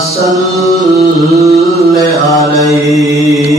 صل عليه.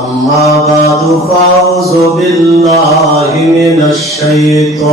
أما بعد فأعوذ بالله من الشيطان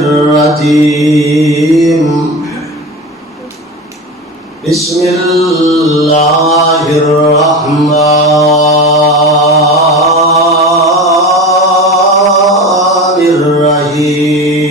الرجيم. بسم الله الرحمن الرحيم.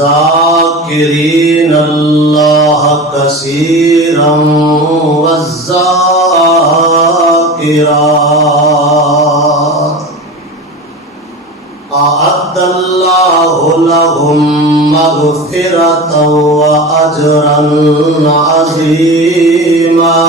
والذاكرين الله كثيرا والذاكرات أعد الله لهم مغفرة وأجرا عظيما.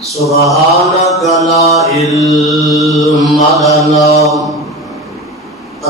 سبحانك لا علم لنا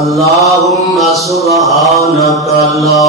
اللهم سبحانك لا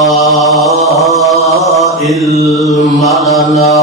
علم لنا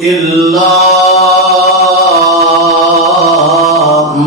إلا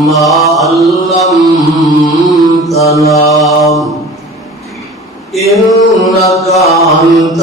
ما علمتنا إنك أنت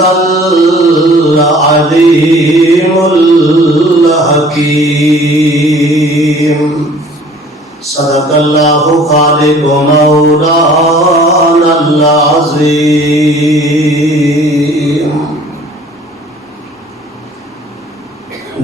العليم الحكيم. صدق اللہ خالق مولانا العظیم.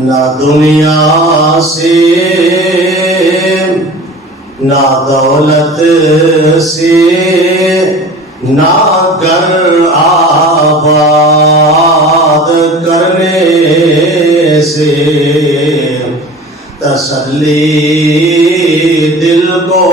نہ دنیا سے نہ دولت سے نہ گھر آباد کرنے سے تسلی دل کو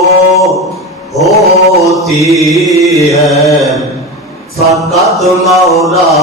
ہوتی ہے فقط مولا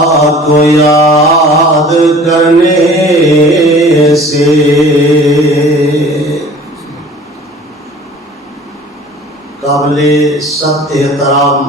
کو یاد کرنے سے. قابل سخت احترام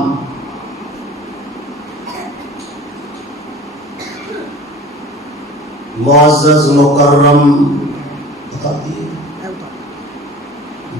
معزز مکرم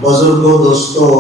بزرگوں، دوستوں،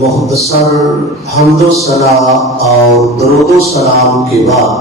مختصر حمد و ثنا اور درود و سلام کے بعد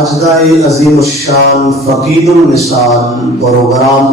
اجزائے عظیم الشان فقید المثال پروگرام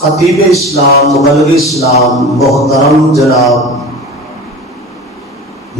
خطیب اسلام مبلغ اسلام محترم جناب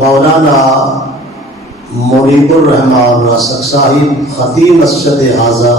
مولانا منیب الرحمان راسخ صاحب خطیب مسجد حاضہ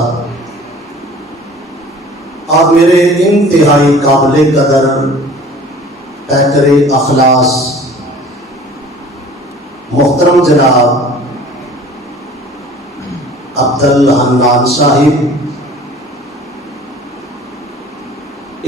اور میرے انتہائی قابل قدر پیکر اخلاص محترم جناب عبدالحنان صاحب،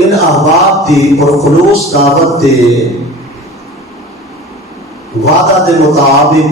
ان احباب دی پرخلوص دعوت دے وعدہ دے مطابق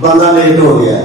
بندہ لیٹ ہو گیا.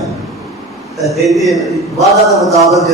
وعدہ دے مطابق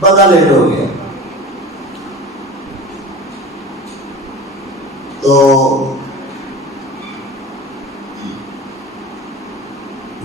بندہ لیٹ ہو گیا. تو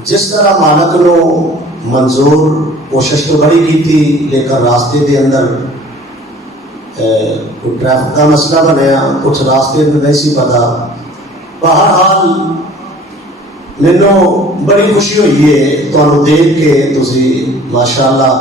جس طرح مالک نو منظور کوشش تو بڑی کی تھی، لیکن راستے دے اندر کوئی ٹریفک کا مسئلہ بنیا، کچھ راستے میں نہیں سی پتا. بہرحال مینوں بڑی خوشی ہوئی ہے تمہیں دیکھ کے. تسی ماشاءاللہ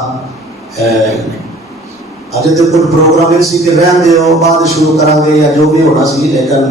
اجے تو کچھ پروگرام سی کہ رہن دیو بعد شروع کریں گے یا جو بھی ہونا سی، لیکن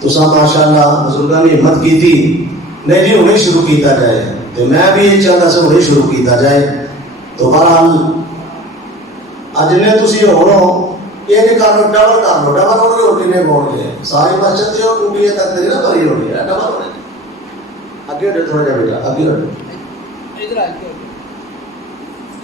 تساں ماشاءاللہ بزرگاں نے ہمت کی تھی نہیں جی انہیں شروع کیتا جائے. تو میں بھی یہ چاہتا سا انہیں شروع کیتا جائے. تو بہرحال اج نے تسی ہو یہ نہیں کر لو، ڈبل کر لو. ڈبل ہو گئے کنے بول گئے ساری مسجد سے ٹوٹی تک تیری نہ بھری ہو گئی ہے. ڈبل ہو گئے اگے ہٹے تھوڑا جا بیٹا اگے ہٹے. ادھر آ کے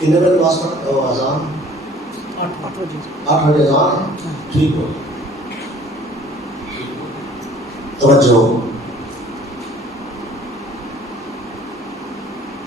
کنے بجے پاس کرتا ہو اذان 8 بجے اذان ٹھیک ہو. توجہ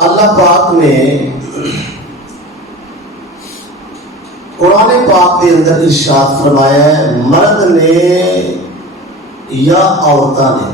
اللہ پاک نے قرآن پاک کے اندر ارشاد فرمایا ہے مرد نے یا عورتاں نے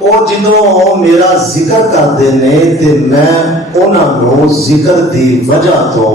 وہ جدوں میرا ذکر کرتے ہیں تے میں انہاں نو ذکر دی وجہ تو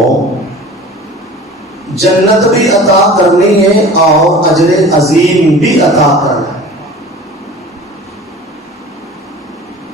جنت بھی عطا کرنی ہے اور اجر عظیم بھی عطا کرنا ہے۔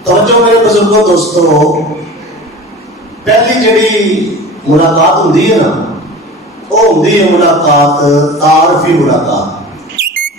توجہ میرے بزرگوں دوستو، پہلی جڑی ملاقات ہوندی ہے نا وہ ہوندی ہے ملاقات تعارفی ملاقات۔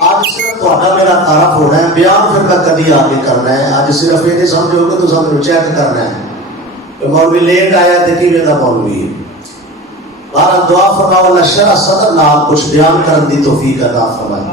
آج صرف تہاڈا میرا تعارف ہونا ہے، بیان پھر میں کدی آ کے کرنا ہے۔ آج صرف یہ نہیں سمجھو کہ تساں مینوں چیک کرنا ہے کہ مولوی لیٹ آیا تے کیویں دا مولوی ہے۔ بارہ دعا فرماؤ اللہ شرح صدر نال کچھ بیان کرن دی توفیق عطا فرمائے۔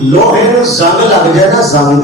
لوہے نوں زنگ لگ جائے نا زنگ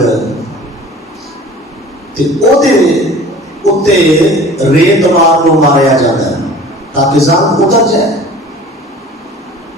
تے او دے اتے ریت مار نو ماریا جاتا ہے تاکہ زنگ اتر جائے۔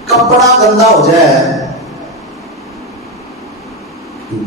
کپڑا گندا ہو جائے،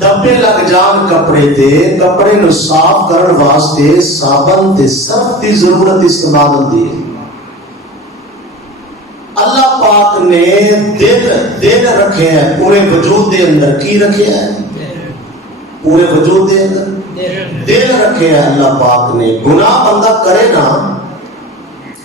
دبے لگ جان کپڑے تے، کپڑے نو صاف کرن واسطے صابن تے سرف دی ضرورت استعمال ہوندی ہے۔ اللہ پاک نے دل رکھے ہیں پورے وجود دے اندر، کی رکھے ہیں پورے وجود دے اندر دل رکھے ہیں اللہ پاک نے۔ گناہ بندہ کرے نا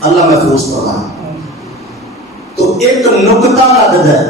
اللہ محفوظ فرمائے تو ایک نکتہ لگتا ہے،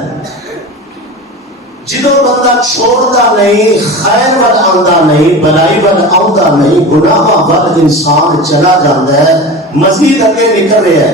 جدو بندہ چھوڑتا نہیں، خیر ول آندا نہیں، بلائی ول آندا نہیں، گناہ ول انسان چلا جاتا ہے، مزید اگے نکل رہا ہے،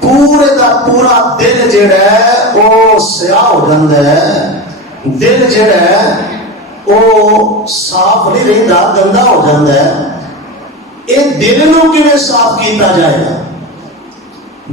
پورے دا پورا دل جڑا ہے وہ سیاہ ہو جاتا ہے، دل جڑا ہے وہ صاف نہیں رہتا، گندا ہو جاتا ہے۔ یہ دل نو کیویں صاف کیتا جائے گا؟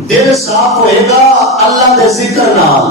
دل صاف ہوئے گا اللہ دے ذکر نال۔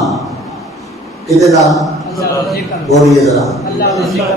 کدے نال؟ بولیے ذرا،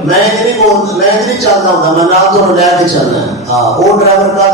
میں نہیں چلتا ہوں، میں نال تو لے کے چلنا ہے۔ ہاں وہ ڈرائیور کا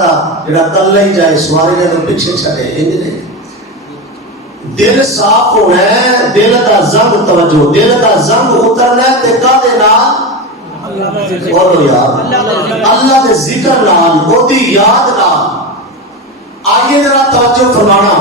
جڑا کل ہی جائے سواری نے پیچھے چھڑے، انج نہیں۔ دل صاف ہونا ہے، دل دا زنگ، توجہ، دل دا زنگ اترنا ہے تے کدے نال؟ بولو یار، اللہ دے ذکر نال، او دی یاد نال۔ آئیے ذرا توجہ فرمانا،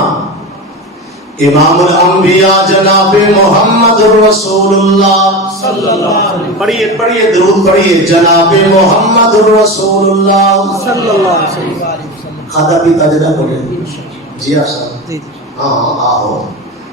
امام الانبیاء جناب محمد رسول اللہ صلی اللہ علیہ وسلم، پڑھیے درود پڑھیے، جناب محمد رسول اللہ صلی اللہ علیہ وسلم۔ کھادا پیتا جدا بولے جی صاحب، ہاں آہو،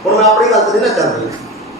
اور میں اپنی غلطی نہیں کرنی،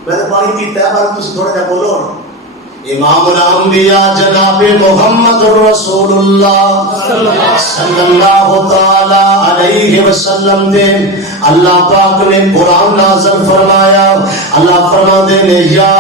میں نے پانی پیتا ہے پر تم تھوڑا جا بولو۔ امام الانبیاء جناب محمد رسول اللہ صلی اللہ تعالی علیہ وسلم دے اللہ پاک نے قرآن نازل فرمایا۔ اللہ فرماتے نے یا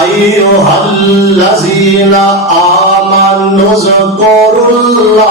ایھا الذین آمنوا اذکروا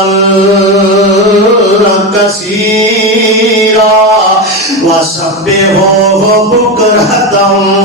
اللہ کثیرا وسبحوہ بکرۃ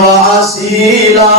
واسیلا۔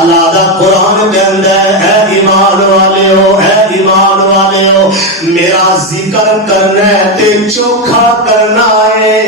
اللہ دا قرآن کہندا ہے اے ایمان والےو، اے ایمان والےو، میرا ذکر کرنا ہے تے چوکھا کرنا ہے،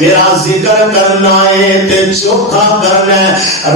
میرا ذکر کرنا ہے تے چوکھا کرنا ہے۔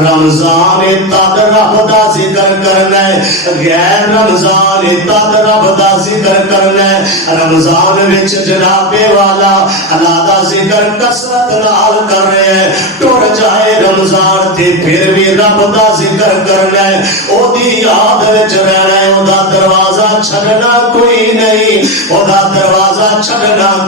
رمضان تد رب دا ذکر کرنا ہے، غیر رمضان تد رب دا ذکر کرنا ہے۔ رمضان وچ جناب والا اللہ دا ذکر کثرت نال کر رہے ہیں، ٹر جائے رمضان تے پھر بھی رب دا ذکر کرنا ہے، او دی یاد وچ رہنا ہے، او دا دروازہ چھڈنا کوئی نہیں، او دا دروازہ چھڈنا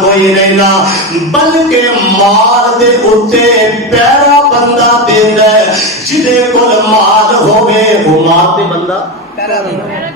کوئی نہیں نا، بلکہ مال دے اتے پیرا بندہ دیندا ہے، جدے کول مال ہوے او مال تے بندہ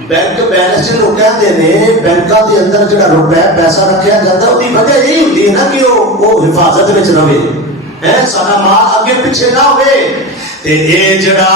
بینک بیلنس جو کہتے ہیں بینکاں دے اندر جڑا روپے پیسہ رکھیا جاتا ہے اس کی وجہ یہی ہوتی ہے نا کہ وہ حفاظت وچ رہے ہے، سارا مال اگے پیچھے نہ ہوئے۔ تے اے جڑا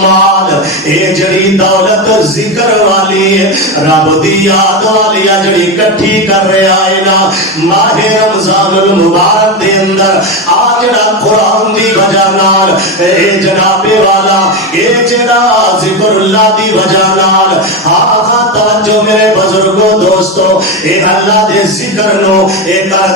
مال، اے جڑی دولت ذکر والی ہے، رب دی یاد والی ہے، جڑی کٹھی کر رہا ہے نا ماہ رمضان المبارک دے اندر، آ جڑا قرآن دی وجہ نال، اے جناب والا، اے جڑا ذکر اللہ دی وجہ نال، آقا توجہ توجہ میرے بزرگوں دوستو، اے اللہ دے ذکر نو اے کر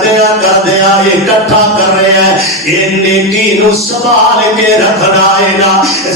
دیا اکٹھا کر رہے ہیں، اے نیکی نو سنبھال کے رکھنا ہے نا،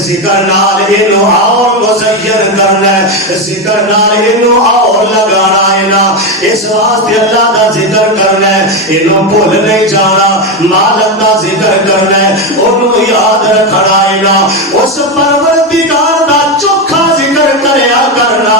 ذکر نال اینو اور مزین کرنا ہے، ذکر نال اینو اور لگانا ہے نا، اس واسطے اللہ دا ذکر کرنا ہے، اینو بھول نہیں جانا، مالک دا ذکر کرنا ہے، انہوں یاد رکھنا ہے نا، اس پروردگار دا چوکھا ذکر کریا کرنا،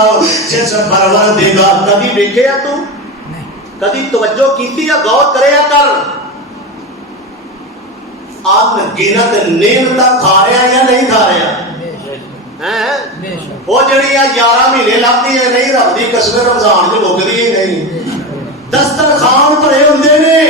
جس پروردگار کبھی ویکھیا تو کبھی توجہ کیتی یا غور کریا کر، آپ گنت نعمت کھا رہا یا نہیں کھا رہا، وہ جڑی 11 مہینے لگتی ہے نہیں رکھتی قسم رمضان جو مکدی ہی نہیں، دسترخوان بھرے ہوندے نے،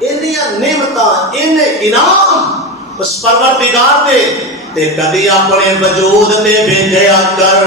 انہاں نعمتاں انہیں انعام اس پروردگار دے تے کدی اپنے وجود تے بھیجیا کر،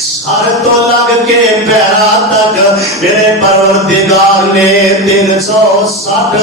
سر تو لگ کے پیرا تک میرے پروردگار نے 360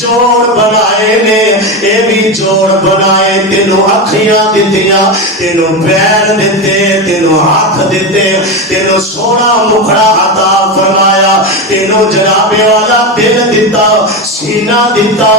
جوڑ بنائے نے، اے بھی جوڑ بنائے، تینوں اکھیاں دتیاں، تینوں پیر دیتے، تینوں ہاتھ دیتے، تینوں سونا مکھڑا عطا فرمایا، تینوں جناب والا دل دیتا، سینہ دیتا،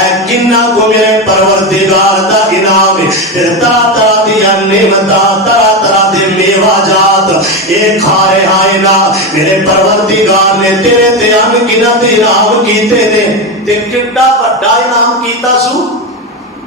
اے کنہ کو میرے پروردگار دا انعام ہے، طرح طرح دیا نعمتاں، طرح طرح دے میوہ جات اے کھا رہا ہے نا، میرے پروردگار نے تیرے تے انگنت انعام کیتے نے، تے کڈا بڑا انعام کیتا سو،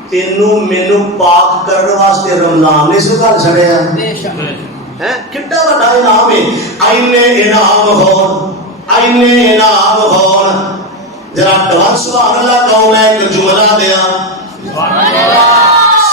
تینوں مینوں پاک کرنے واسطے رمضان نے سو گل چھڑیا ہے، کڈا بڑا انعام ہے، اینے انعام ہون، اینے انعام ہون، ذرا ڈوان سبحان اللہ کہوں میں ایک جملہ دیا،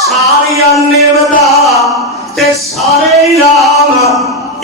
ساری نعمتاں تے سارے انعام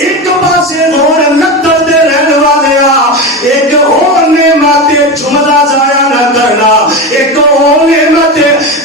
ایک پاسے ہون لگن دے رہن والیا، ایک اور نعمت جملہ ضائع نہ کرنا، ایک اور نعمت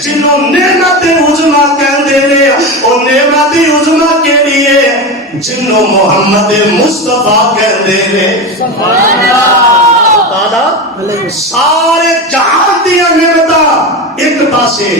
جنہوں نعمت عظمیٰ کہندے نے، اور نعمت عظمیٰ کے لیے جنہوں محمد مصطفیٰ کہندے نے، سارے جہان دیا نعمتاں ایک پاسے،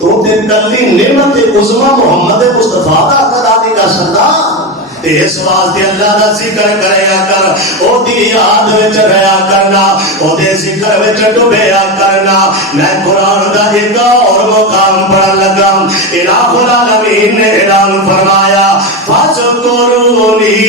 تو تے کلی نعمت عظمیٰ محمد مصطفیٰ کا ادا نہیں کر سکتا، اس واسطے اللہ دا ذکر کریا کر، او دی یاد وچ رہیا کرنا، او دے ذکر وچ ڈوبیا کرنا۔ میں قرآن دا ایک اور مقام پڑھن لگا، الہ العالمین نے اعلان فرمایا فَاذْكُرُونِي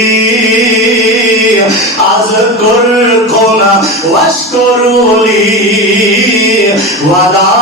أَذْكُرْكُمْ وَاشْكُرُوا لِي وَلَا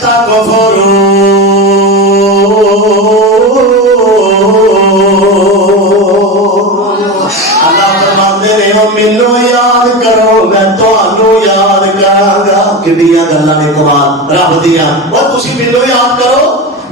تَكْفُرُونِ۔ مینوں یاد کرو میں تانوں یاد کراں گا، کڈیاں گلاں نے کمال رب دیاں، اور تسی مینوں یاد کرو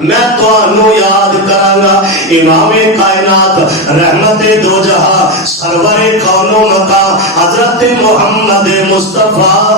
میں تانوں یاد کراں گا۔ امام کائنات رحمت دو جہاں سرور کون و مکان حضرت محمد مصطفیٰ،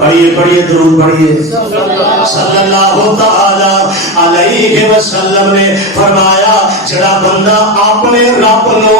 پڑھیے پڑھیے درود پڑھیے، صلی اللہ تعالی علیہ وسلم نے فرمایا جڑا بندہ اپنے رب نو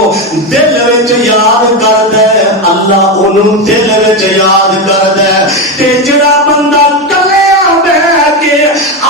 دل وچ یاد کردا ہے اللہ اونوں دل وچ یاد کردا ہے، تے جڑا بندہ کلیا بیٹھ کے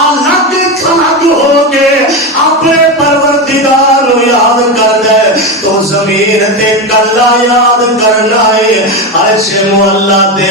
الگ تھلگ ہو کے اپنے پروردگار نو یاد کردا ہے تو زمین تے کلا یاد کرنا ہے، عرش مولا تے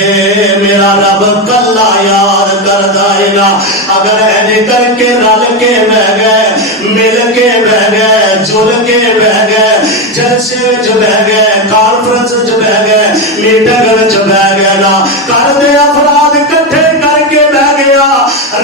میرا رب کلا یاد کردا ہے نا۔ اگر اینے کر کے رل کے بہ گئے، مل کے بہ گئے، جل کے بہ گئے، جلسے وچ بہ گئے، کانفرنس وچ بہ گئے، میٹنگ وچ بہ گئے نا، کر دے افراد کٹھے کر کے بہ گیا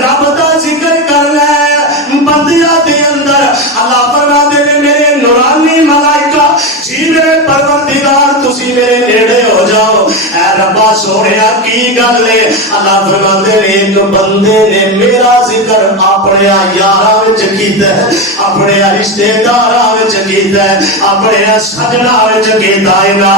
رب دا ذکر کر لے بندیاں دے اندر، اللہ فرما دے میرے نورانی ملائکہ جی میرے پروردگار تسی میرے نیڑے ہو جاؤ، اے ربا سونیا کی گل ہے، اللہ فرما دے ایک بندے نے میرا ذکر اپنے یاراں وچ کیتا ہے، اپنے رشتہ داراں وچ کیتا ہے، اپنے سجنا وچ کیتا ہے نا،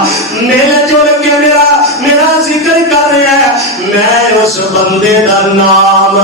مل جل کے میرا ذکر کر رہا ہے، میں اس بندے دا نام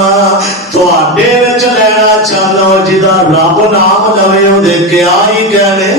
تواڈے وچ لینا چاہنا ہوں، جدا رب نام لوے او دے کیا ہی کہنے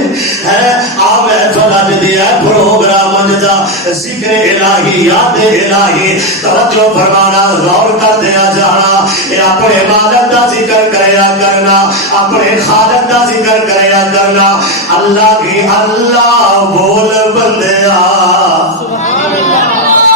ہے، آ محفل اج دی ہے پروگرام اج جا ذکر الہی یاد الہی توجہ فرمانا غور کر دیا جانا اے اپنے مالک دا ذکر کریا کرنا اپنے خالق دا ذکر کریا کرنا اللہ کی اللہ بول بندیا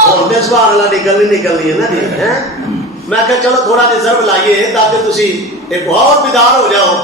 اور بے سبحان اللہ نکلنی ہے نا جی میں کہ چلو تھوڑا جہا ضرب لائیے تاکہ تسی ایک اور بیدار ہو جاؤ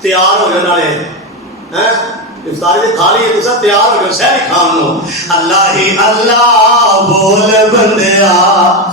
تیار ہو جانا لے افطاری دے کھا لیے تو تیار ہو جاؤ سہری کھان لو اللہ ہی اللہ بول بندیا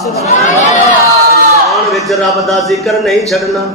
رمضان وچ رب دا ذکر نہیں چھڑنا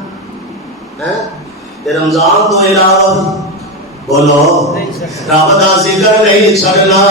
رمضان تو علاوہ بولو رب دا ذکر نہیں چھڑنا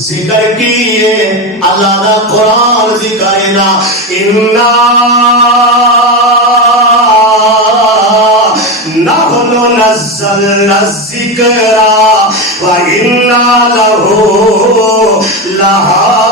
ذکر کیے اللہ دا قرآن ذکرنا انا نحن نزلنا الذکر وَإِنَّا لَهُ لَحَافِظُونَ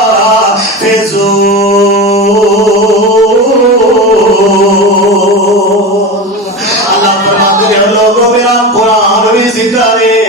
اللہ فرماتے ہیں لوگوں میرا قرآن بھی ذکر ہے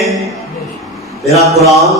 میرا قرآن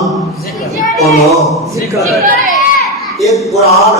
ایک قرآن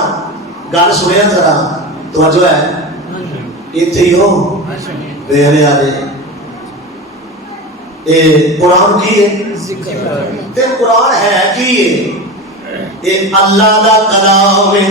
گل سنیا ذرا توجہ ہے اتنے ہی ہو میرے آرے قرآن کی ہے قرآن ہے کی ہے اللہ دا کلام ہے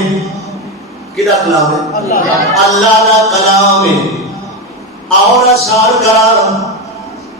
کدا کلام ہے اللہ دا کلام ہے اور اشار کرا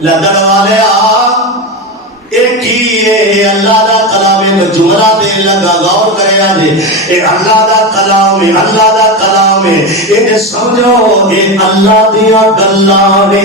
لگن والے ایک ہی ہے اللہ دا کلام ہے جملہ دے لگا غور کرے آجے اے اللہ دا کلام ہے اللہ دا کلام ہے انہیں سمجھو اے اللہ دیا گلہ ہے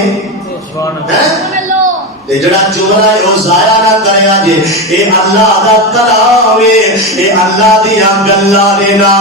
جڑا جملہ ہے وہ ضائع نہ کرے آجے اے اللہ دا کلام ہے اے اللہ دیا گلہ لینا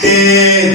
تے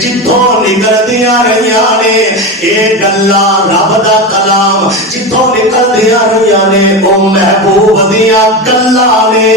جتوں نکل دیا رہیانے اے گلہ رب دا کلام جتوں نکل دیا رہیانے او محبوب دیا گلہ نے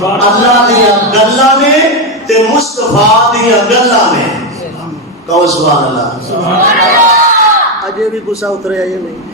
اللہ دیا گلہ نے تے مصطفیٰ دیا گلہ نے کہو سبحان اللہ اجے بھی غصہ اترے آئیے نہیں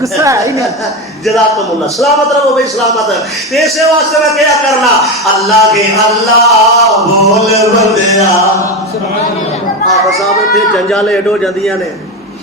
غصہ ہے ہی نہیں جزاکم اللہ سلامت رہو بھائی سلامت ہے اسے واسطے میں کیا کرنا اللہ کے اللہ بول بندیا آپ صاحب تھے جنجا لیٹ ہو جاندیاں نے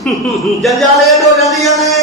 جنجا لیٹ ہو جاندیاں نے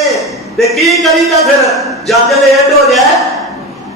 تے کی کری گا پھر جنجا لیٹ ہو جائے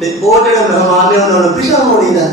تے وہ جڑے مہمان نے انہوں نے پیچھے موڑی دا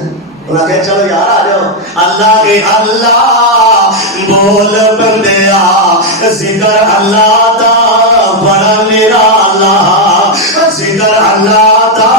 انہاں کہا چلو یار آ جاؤ اللہ کے اللہ بول بندیا ذکر اللہ دا بڑا نرالا ذکر اللہ دا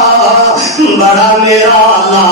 بڑا نرالا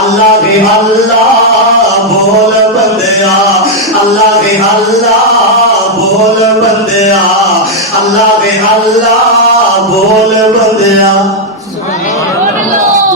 اللہ کے اللہ بول بندیا اللہ کے اللہ بول بندیا اللہ کے اللہ بول بندیا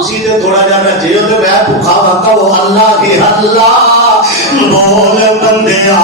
اسی تے تھوڑا جا رجے ہو تو میں بھوکا بھاکا وہ اللہ کے اللہ بول بندیا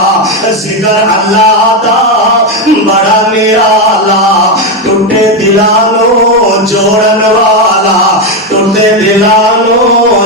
ذکر اللہ دا بڑا نرالا ٹوٹے دلانو جوڑن والا ٹوٹے دلانو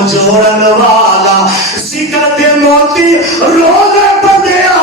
جوڑن والا ذکر دے موتی رول بندیا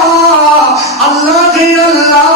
اللہ کے اللہ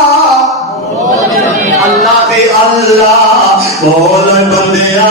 اللہ کے اللہ بول بندیا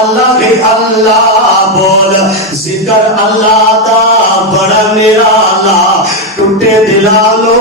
اللہ کے اللہ بول ذکر اللہ دا بڑا نرالا ٹوٹے دلانو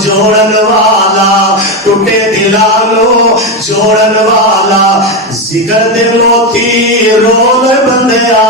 جوڑن والا ٹوٹے دلانو جوڑن والا ذکر دے موتی رول بندیا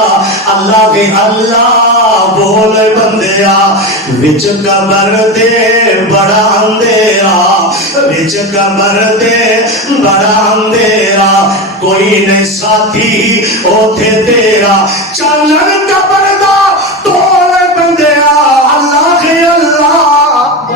اللہ کے اللہ بول بندیا وچ قبر دے بڑا اندھیرا وچ قبر دے بڑا اندھیرا کوئی نہیں ساتھی اوتھے تیرا چلن قبر دا ٹول بندیا اللہ کے اللہ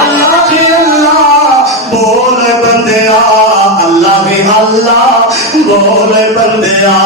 اللہ کے اللہ بول بندیا اللہ کے اللہ بول بندیا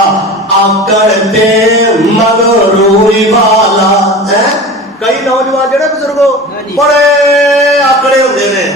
آکڑ تے مغروری والا کئی نوجوان جڑے بزرگوں بڑے آکڑے ہوندے نے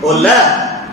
او لے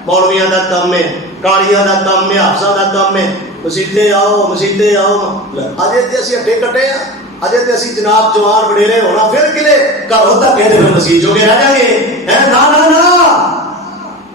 مولویاں دا کم ہے کاریاں دا کم ہے حافظاں دا کم ہے مسیتے آؤ اجے تے اسی ہٹے کٹے ہیں اجے تے اسی جناب جوان وڈیرے ہونا پھر کلے گھر ہوتا کہتے پھر مسیح جو کے رہ جائیں گے نا نا نا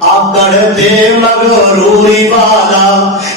آکڑتے مغروری والا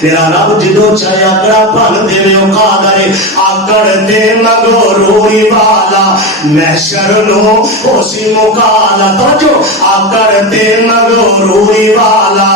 میرا رب جدو چاہے آکڑا پن دے میں قادر آکڑتے مغروری والا محشر نو ہوسی مکالا توجہ آکڑتے مغروری والا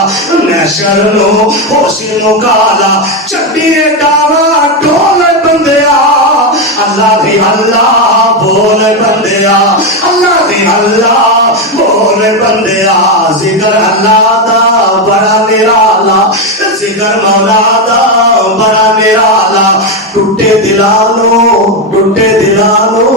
محشر نو ہوسی مکالا چٹیے ڈاوا ڈول بندیا اللہ بھی اللہ بول بندیا اللہ بھی اللہ بول بندیا ذکر اللہ دا بڑا نرالا ذکر مولا دا بڑا نرالا ٹوٹے دلانو ٹوٹے دلانو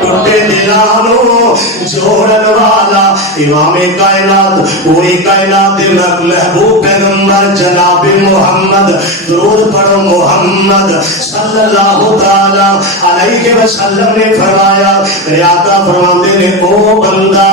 ٹوٹے دلانو جوڑن والا امام کائنات پوری کائنات محبوب پیغمبر جناب محمد درود پڑھو محمد صلی اللہ تعالی علیہ وسلم نے فرمایا میرے آقا فرماتے نے او بندہ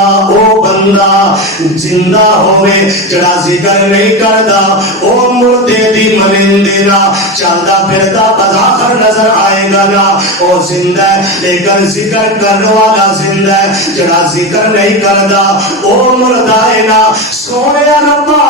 زندہ ہوئے جڑا ذکر نہیں کردا او مردے دی منندے نا چلدا پھردا بظاہر نظر آئے گا نا او زندہ ہے لیکن ذکر کرنے والا زندہ ہے جڑا ذکر نہیں کردا او مردہ ہے نا سونے ربا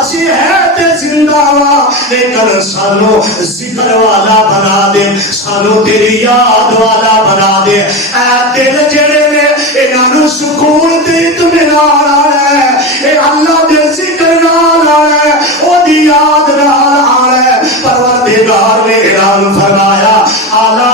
اسی ہے تے زندہ وا لیکن سانو ذکر والا بنا دے سانو تیری یاد والا بنا دے اے دل جڑے نے انہاں نو سکون تے اطمینان ہے اے اللہ دے ذکر نال ہے او دی یاد نال ہے پروردگار نے اعلان فرمایا الا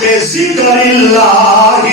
بذکر اللہ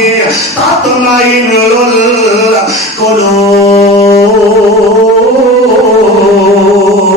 تطمئن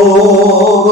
القلوب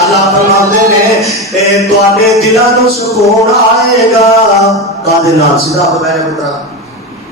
اللہ فرماتے نے تواڈے دلاں نو سکون آئے گا کادے نال سیدھا ہو کے بیٹھے پترا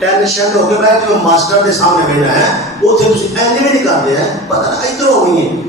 ٹینشن ہو کے بیٹھے جو ماسٹر دے سامنے بیٹھا ہے اوتھے تسی اینج بھی نہیں کردے ہیں پتہ نہیں ادھر ہو گئی ہے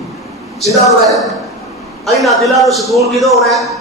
سیدھا ہو بیٹھے اینا دلاں نو سکون کدوں ہو رہا ہے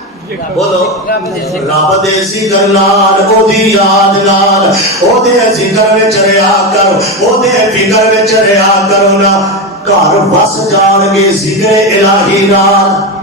بولو رب دے ذکر نال او دی یاد نال او دے ذکر وچ رہیا کر او دے فکر وچ رہیا کرو نا گھر بس جان گے ذکر الہی نال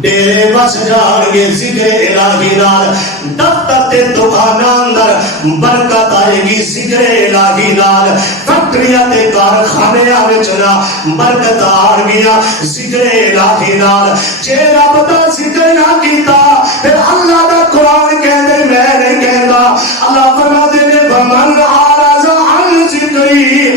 ڈیرے بس جان گے ذکر الہی نال دفتر تے دکاناں اندر برکت آئے گی ذکر الہی نال فیکٹریاں تے کارخانیاں وچ نا برکت آ گیا ذکر الہی نال جے رب دا ذکر نہ کیتا پھر اللہ دا قرآن کہندے میں نہیں کہندا اللہ فرماتے نے ومن اعرض عن ذکری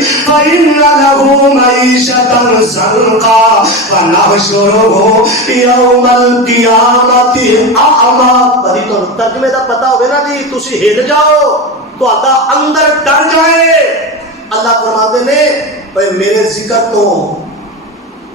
فإن له معیشة ضنکا ونحشره یوم القیامت اعمی بڑی تو ترجمے دا پتہ ہوے نا جی تسی ہل جاؤ تہاڈا اندر ڈر جائے اللہ فرماتے نے بھئی میرے ذکر تو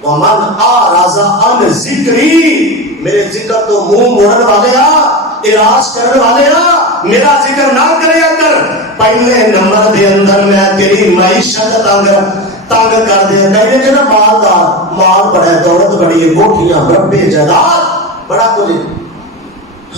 ومن اعرض عن ذکری میرے ذکر تو منہ موڑن والے اراض کرنے والے میرا ذکر نہ کریا کر پہلے نمبر دے اندر میں تیری معیشت تنگ کر دیا کہنے کہ نا مالدار مال بڑا ہے دولت بڑی ہے کوٹھیاں مربے جائیداد بڑا کچھ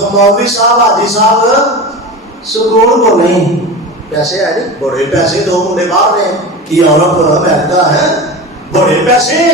مولوی صاحب حاجی صاحب سکون کو نہیں پیسے ہے نہیں بڑے پیسے دو منڈے باہر ہیں یورپ امریکہ ہے بڑے پیسے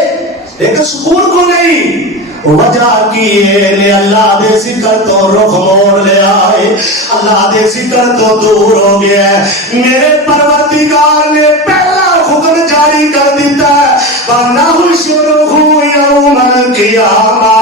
لیکن سکون کو نہیں وجہ کی ہے اللہ دے ذکر تو رخ موڑ لے آئے اللہ دے ذکر تو دور ہو گیا ہے میرے پروردگار نے پہلا حکم جاری کر دیتا ہے وَنَحْشُرُهُ يَوْمَ الْقِيَامَةِ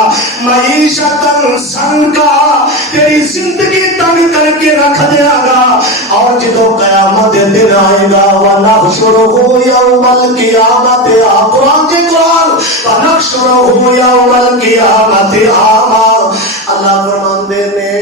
مَعِیشَةً ضَنکا تیری زندگی تنگ کر کے رکھ دیا گا اور جدو قیامت دن آئے گا وَنَحْشُرُهُ يَوْمَ الْقِيَامَةِ قرآن کے قرآن وَنَحْشُرُهُ يَوْمَ الْقِيَامَةِ اعمی اللہ فرماندے نے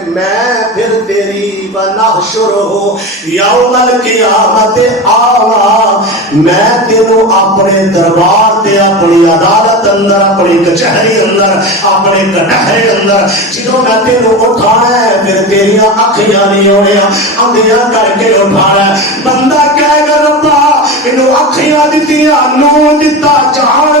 میں پھر تیری وَنَحْشُرُهُ يَوْمَ الْقِيَامَةِ اعمی میں تینوں اپنے دربار تے اپنی عدالت اندر اپنی کچہری اندر اپنے کٹہرے اندر جدوں میں تینوں اٹھانا ہے پھر تیریاں اکھیاں نہیں ہونیاں اندھیاں کر کے اٹھانا ہے بندہ کہے گا ربا انہوں اکھیاں دیتیاں نور دیتا جہان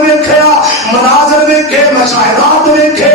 ویکھیا مناظر ویکھے مشاہدات ویکھے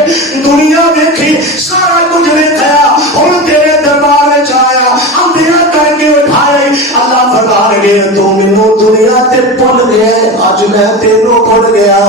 دنیا ویکھی سارا کچھ ویکھیا ہن تیرے دربار وچ آیا اندھیاں کر کے اٹھائے اللہ فرمان گے تو مینوں دنیا تے بھول گئے اج میں تینوں بھول گیا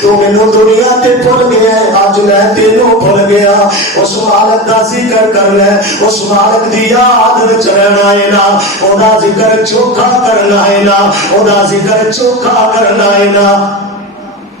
تو مینوں دنیا تے بھول گیا اج سمجھنا ہے تینوں بھول گیا اس مالک دا ذکر کرنا ہے اس مالک دی یاد وچ رہنا ہے نا او دا ذکر چوکھا کرنا ہے نا او دا ذکر چوکھا کرنا ہے نا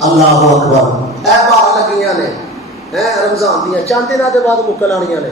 اللہ اکبر اے باہر لگیاں نے رمضان دیا چند دنوں کے بعد مکل آنیاں نے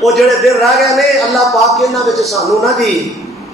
وہ جڑے دن رہ گئے نے اللہ پاک انہاں وچ سانو نہ دی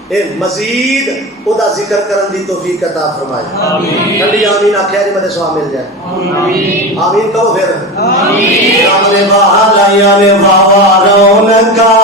اے مزید او دا ذکر کرن دی توفیق عطا فرمائے آمین کبھی آمین آکھیا جی مجھے سواب مل جائے آمین آمین کہو پھر آمین رمضان باہر نے بابا رونقا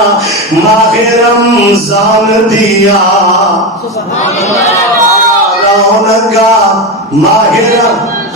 ماہ رمضان دیا سبحان اللہ رونقا ماہ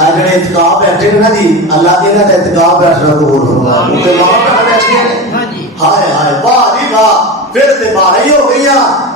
اگر اتقاء بیٹھے نا جی اللہ انہاں تے اتقاء بیٹھنا قبول فرمائے تے ماں بیٹھ بیٹھے ہیں ہائے ہائے واہ جی واہ پھر تے مارا ہی ہو گئی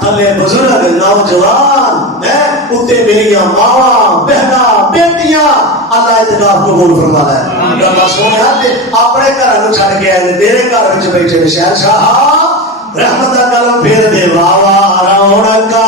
تھلے بزرگ نوجوان اتے میری ماں بہنا بیٹیاں اللہ اتقاء قبول فرما ہے رب سونا تے اپنے گھر نو چھڑ کے آئے تیرے گھر وچ بیٹھے نے شہنشاہ رحمت کا کلم پھیر دے واہ رونقا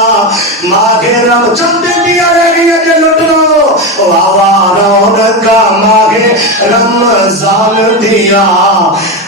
ماہ رم چندے دیا رہ گئی کہ لٹ لو واہ رونقا ماہ رمضان دیا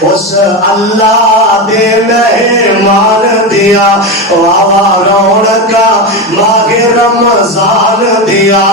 اس اللہ دے مہمان دیا واہ رونقا ماہ رمضان دیا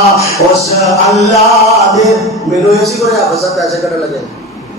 اس اللہ دے مینوں اسی کو یا بس پیسے کٹنے لگے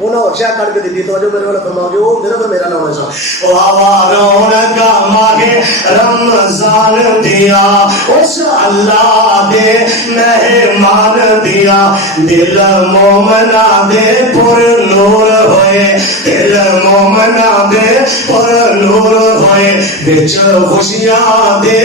انہوں نے شاہ کر کے دیتی تو جو میرے والا فرماؤ جو میرا پر میرا نام ہے سا واہ رونقا ماہ رمضان دیا اس اللہ دے مہمان دیا دل مومنا دے پر نور ہوئے دل مومنا دے پر نور ہوئے بچ خوشیاں دے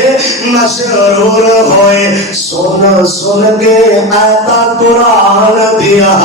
مسرور ہوئے سن سن کے آیتا قرآن دیا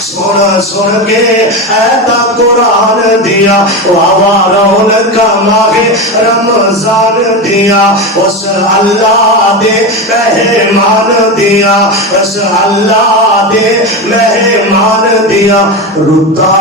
سن سن کے ایتا قرآن دیا واہ رونقا ماہ رمضان دیا اس اللہ دے مہمان دیا اس اللہ دے مہمان دیا رتا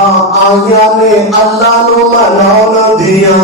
آیا نے اللہ نو مناون دیا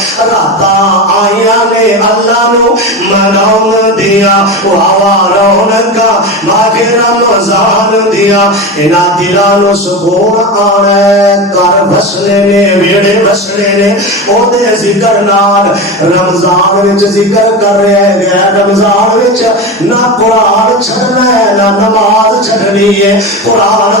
رتا آیا نے اللہ نو مناون دیا واہ رونقا ماہ رمضان دیا انہاں دلاں نو سکون آنا ہے گھر بسنے نے ویڑے بسنے نے او دے ذکر نال رمضان وچ ذکر کر رہے ہیں رمضان وچ نہ قرآن چھڑنا ہے نہ نماز چھڑنی ہے قرآن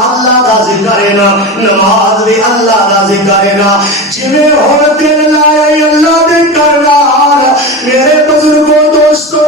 اللہ دا ذکر ہے نا نماز بھی اللہ دا ذکر ہے نا جویں ہن دل لائے اللہ دے کرنال میرے بزرگوں دوستو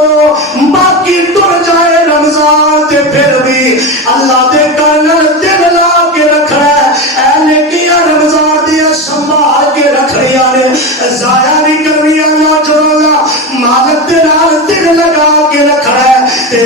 باقی ٹر جائے رمضان تے پھر بھی اللہ دے کرنال دل لا کے رکھنا ہے اے نیکیاں رمضان دیا سنبھال کے رکھنیاں نے ضائع نہیں کرنیاں نوجوان مالک دے نال دل لگا کے رکھنا ہے تے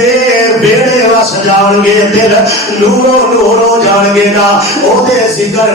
بیڑے وس جان گے دل نورو نور ہو جان گے نا او دے ذکر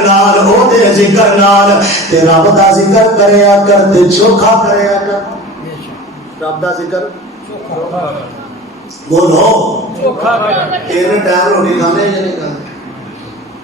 نال تے رب دا ذکر کریا کر تے چوکھا کریا کر رب دا ذکر چوکھا بولو چوکھا تیرے ٹائم روٹی کھانے یا نہیں کھانے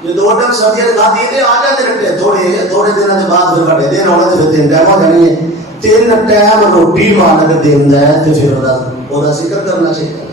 یہ دو ٹائم سبزیاں کھا دیے تھے آ جاتے رہتے تھوڑے دنوں کے بعد پھر کٹے دن ہونا تو تین ٹائم ہو جانی ہے تین ٹائم روٹی مالک دیندا ہے تے پھر او دا ذکر کرنا چاہیے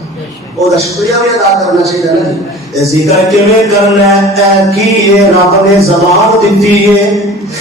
او دا شکریہ بھی ادا کرنا چاہیے نا جی ذکر کیویں کرنا ہے اے کی یہ رب نے زبان دتی ہے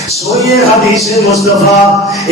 سوئے حدیث مصطفیٰ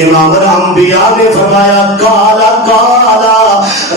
امام الانبیاء نے فرمایا قالا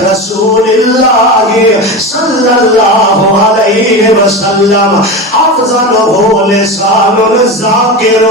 رسول اللہ صلی اللہ علیہ وسلم افضل لسان ذاکر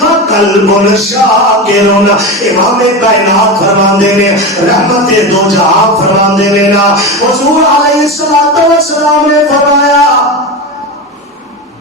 وقلب شاکر امام کائنات فرماندے نے رحمت دو جہاں فرماندے نے نا حضور علیہ السلام نے فرمایا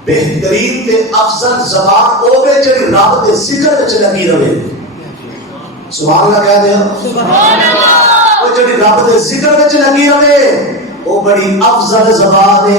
بہترین تے افضل زبان ہوے جڑی رب دے ذکر وچ لگی رہے سبحان اللہ کہہ دے سبحان اللہ او جڑی رب دے ذکر وچ لگی رہے او بڑی افضل زبان ہے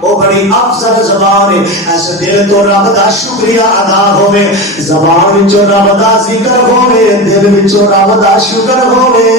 او بڑی افضل زبان ہے ایسے دل تو رب دا شکریہ ادا ہوے زبان وچوں رب دا ذکر ہوے دل وچوں رب دا شکر ہوے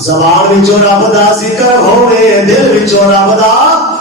زبان وچوں رب دا ذکر ہوے دل وچوں رب دا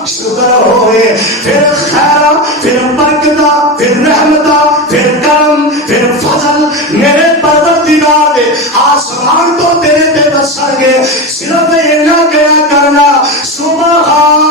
شکر ہوئے پھر خیر پھر برکتہ پھر رحمتہ پھر کرم پھر فضل میرے پروردگار دے آسمان تو تیرے تے بسر گے صرف یہ نہ کیا کرنا سبحان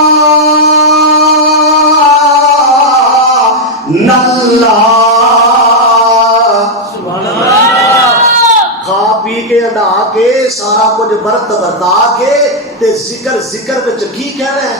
سارا کچھ برت برتا کے تے ذکر ذکر وچ کی کہنا ہے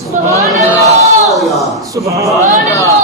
سبحان اللہ سبحان اللہ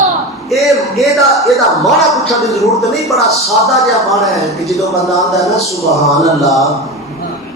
ایدا مانا پوچھنے کی ضرورت نہیں، بڑا سادہ جہا مانا ہے کہ جدو بندہ آتا ہے نا سبحان اللہ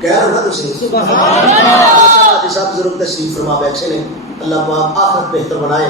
کہہ رہے ہو نا تسی سبحان اللہ جی صاحب ضرور تشریف فرما بیٹھے نے، اللہ پاک آخرت بہتر بنائے.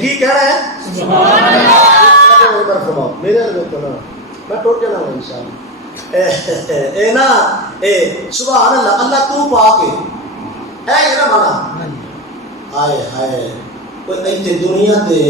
کی کہہ رہے ہیں سبحان اللہ فرماؤ میرے میں ٹوٹ جانا ہوں انشاءاللہ. اے نا اے سبحان اللہ اللہ تو پاک ہے اے نا مانا ہائے ہائے. کوئی ایتھے دنیا تے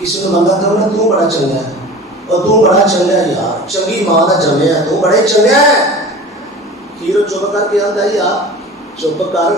کسی نے بندہ کرنا تو بڑا چنگا ہے اور تو بڑا چنگا ہے یار، چنگی ماں دا جمے ہے تو بڑے چنگا ہے. ہیرو چپ کر کے آتا ہے یار چپ کر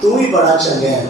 تو ہی بڑا چنگا ہے،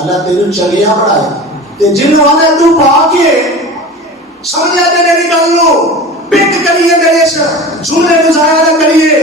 اللہ تینوں چنگیا بڑھائے. تے جن والا تو پا کے سمجھا تے میری گل نو پک کریے میرے اس جملے کو ضائع نہ کریے.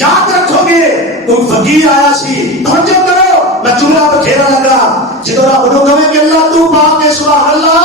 یاد رکھو گے کوئی فقیر آیا سی توجہ کرو میں جملہ بکھیرا لگا جدو رب نو کہے کہ اللہ تو پاک ہے سبحان اللہ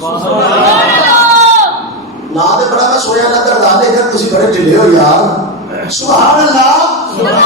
سبحان اللہ نا تے بڑا میں سویا نہ کر دے کر تسی بڑے ڈھلے ہو یار. سبحان اللہ سبحان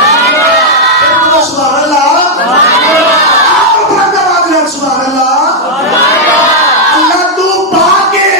اللہ سبحان اللہ سبحان اللہ اللہ تو پاک ہے.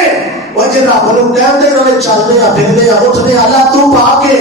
وہ جے رب نو کہندے رہے چلدے آ پھردے آ اٹھدے اللہ تو پاک ہے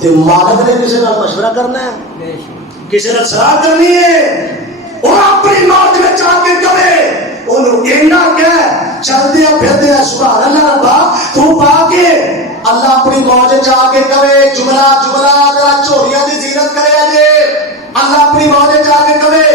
تے مالک نے کسی نال مشورہ کرنا ہے کسی نال صلاح کرنی ہے. اور اپنی موت میں جا کے کہے انہوں اینا کہہ چلدے آ پھردے آ سبحان اللہ ربا تو پاک ہے. اللہ اپنی موت میں جا کے کہے جملہ ذرا چوریاں دی زینت کرے جے اللہ اپنی موت میں جا کے کہے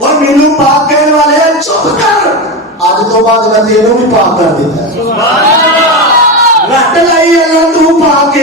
اور مینوں پاک کہنے والے چپ کر آج تو بعد میں تینوں بھی پاک کر دیتا ہے. سبحان اللہ رٹ لائی اللہ تو پاک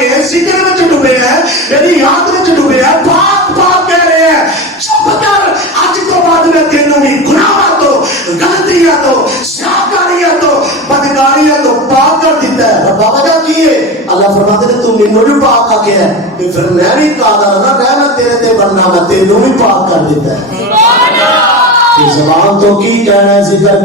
ہے ذکر وچ ڈوبے ہے میری یاد وچ ڈوبے ہے پاک پاک کہہ رہے ہیں. چپ کر آج تو بعد میں تینوں بھی گناہ تو غلطیاں تو سیاکاریاں تو بدکاریاں تو پاک کر دیتا ہے. اور وجہ کی ہے اللہ فرماتے ہیں تو مینوں بھی پاک آ گیا ہے کہ پھر میں بھی قادر نہ رہنا تیرے تے بننا میں تینوں بھی پاک کر دیتا ہے. سبحان اللہ زبان تو کی کہنا ہے ذکر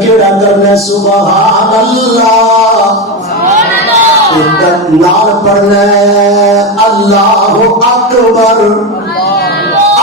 کیڑا کرنا ہے سبحان اللہ نال پڑھنا ہے اللہ اکبر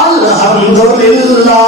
الحمدللہ.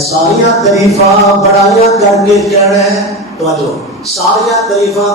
ساریاں تعریفاں بڑائیاں کر کے کہنا ہے توجہ ساریاں تعریفاں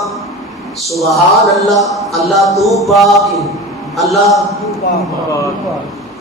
سبحان اللہ اللہ تو پاک ہے اللہ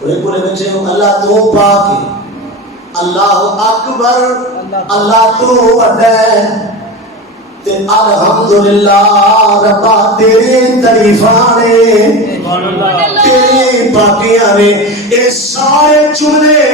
پورے بچے ہو اللہ تو پاک ہے اللہ اکبر اللہ تو بڑا ہے تے الحمدللہ ربا تیری تعریفاں نے تیری پاکیاں نے. اے سارے جملے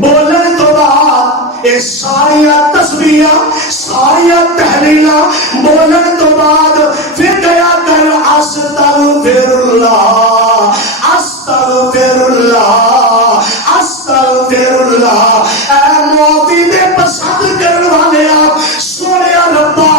بولن تو بعد اے ساریاں تسبیحاں ساریاں تحلیلاں بولن تو بعد پھر گیا کر استغفر اللہ استغفر اللہ استغفر اللہ. اے معافی دے پسند کرنے والے آپ سونے ربا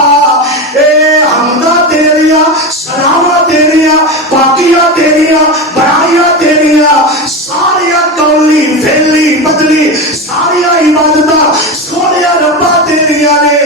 اے حمدہ تیریاں سلامہ تیریاں پاکیاں تیریاں بڑائیاں تیریاں ساریاں قولی فعلی بدلی ساریاں عبادتاں سونے ربا تیریاں نے.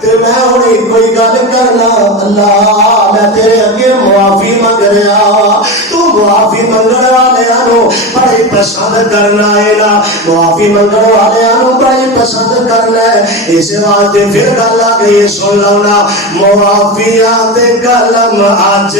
تے میں ہوئی کوئی گل کرنا اللہ میں تیرے اگے معافی منگ رہا تو معافی منگنے والےاں نو بڑی پسند کرنا ہے نا معافی منگنے والےاں نو بڑی پسند کرنا ہے. اس واسطے پھر گل آ گئی سن لو نا معافیاں دے کلم اج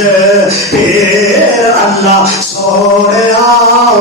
پھر اللہ سونیا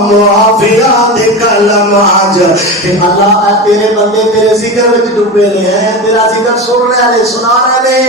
معافیاں دے کلم اج پھر اللہ اے تیرے بندے تیرے ذکر وچ ڈوبے نے ہیں تیرا ذکر سن رہے نے سنا رہے نے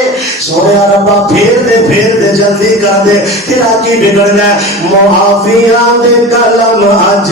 سویا ربا پھیر دے جلدی کر دے تیرا کی بگڑنا ہے. معافیاں دے کلم اج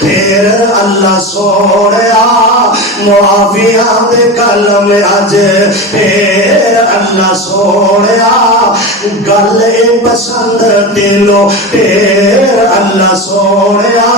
پھر اللہ سونیا معافیاں دے کلم اج پھر اللہ سونیا گل اے پسند دلو پھر اللہ سونیا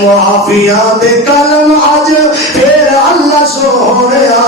معافیاں دے کلم اج پھر اللہ سونیا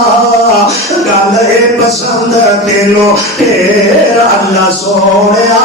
گل اے پسند دلو پھر اللہ سونیا.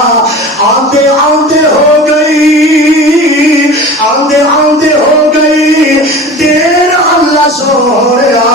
آندے آندے ہو گئی آندے آندے ہو گئی دیر اللہ سونیا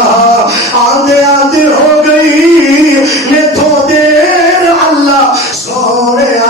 آندے آندے ہو گئی میتھوں دیر اللہ سونیا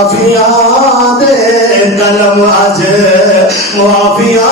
معافیا دے کلم اج معافیا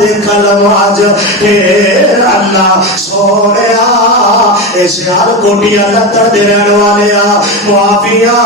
دے کلم اج پھر اللہ سونیا اس یار کوٹیاں لتر دے رہن والے معافیا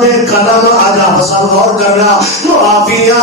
دے کلم اج حسن غور کرنا معافیا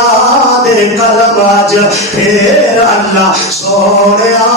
دے کلم اج پھر اللہ سونیا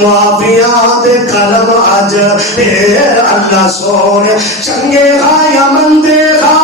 معافیا دے کلم اج پھر اللہ سونے چنگے ہا یا مندے ہا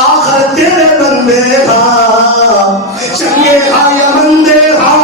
آخر تیرے بندے ہا چنگے ہا یا مندے ہا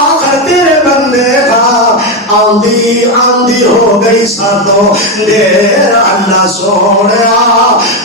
آخر تیرے بندے ہا آندھی آندھی ہو گئی ساتوں دیر اللہ سونیا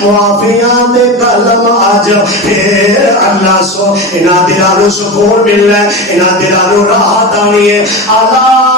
معافیا دے کلم اج پھر اللہ سو انہاں دلاں نوں سکون ملنا ہے انہاں دلاں نوں راحت آنی ہے اللہ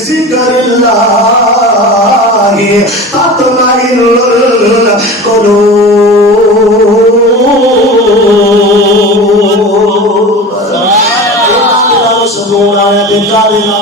ذکر اللہ تطمئن القلوب سکون آیا دیکھا دینا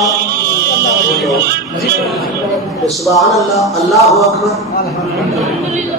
سبحان اللہ اللہ اکبر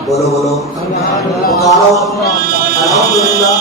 بولو بولو پکارو الحمدللہ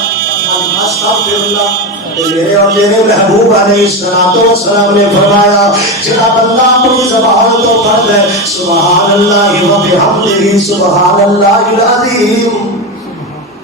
استغفراللہ میرے اور میرے محبوب علیہ السلام نے فرمایا جڑا بندہ اپنی زبان تو پڑھ لے سبحان اللہ و بحمدہ سبحان اللہ العظیم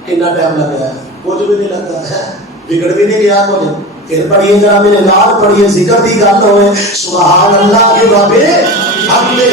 کتنا ٹائم لگا ہے کچھ بھی نہیں لگا ہے بگڑ بھی نہیں گیا کچھ پھر پڑھیے ذرا میرے نال پڑھیے ذکر دی گل ہوئے سبحان اللہ و بحمدہ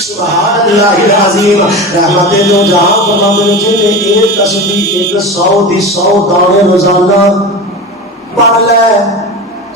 سبحان اللہ العظیم رحمت دو جہاں فرماتے ہیں جن نے ایک تسبیح 100 دی 100 دانے روزانہ پڑھ لے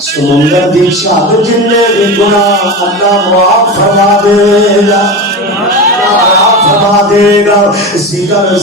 سمندر دی چھت جن نے بھی گناہ اللہ معاف فرما دے گا معاف فرما دے گا ذکر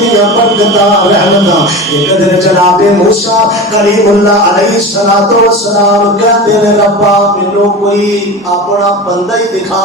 دیا برکتاں رحمتاں ایک دن جناب موسیٰ کلیم اللہ علیہ السلام کہتے ہیں ربا مینوں کوئی اپنا بندہ ہی دکھا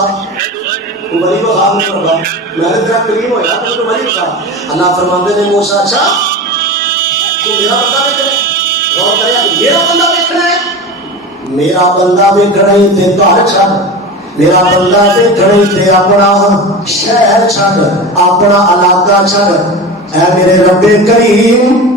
ولی بخار نہیں ہوگا میں نے تیرا کلیم ہویا تو ولی بخار اللہ فرماتے ہیں موسیٰ اچھا تو میرا بندہ دیکھ رہے غور کریا میرا بندہ دیکھ رہے میرا بندہ دیکھ رہے تے گھر چھڈ میرا بندہ دیکھ رہے تے اپنا شہر چھڈ اپنا علاقہ چھڈ اے میرے رب کریم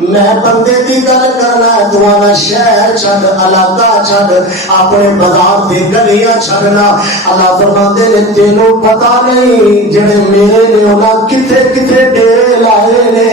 میں بندے دی گل کرنا ہے تو آنا شہر چھڈ علاقہ چھڈ اپنے بازار دی گلیاں چھڈنا اللہ فرماندے نے تینوں پتہ نہیں جڑے میرے نے انہاں کتے کتے ڈیرے لائے نے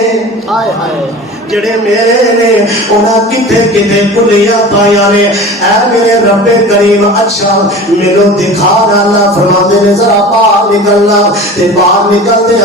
ہائے ہائے جڑے میرے نے انہاں کتے کتے کلیاں پایا نے اے میرے رب کریم اچھا میرے دکھا اللہ فرماندے نے ذرا باہر نکلنا تے باہر نکلتے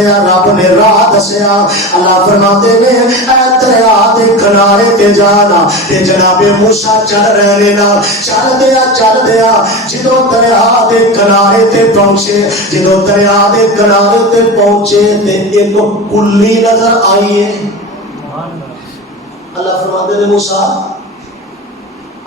ہیں رب نے راہ دسیا اللہ فرماندے نے اے دریا دے کنارے تے جانا تے جناب موسیٰ چل رہے نا چل دیا جدو دریا دے کنارے تے پہنچے تے ایک کلی نظر آئیے اللہ فرماتے ہیں موسیٰ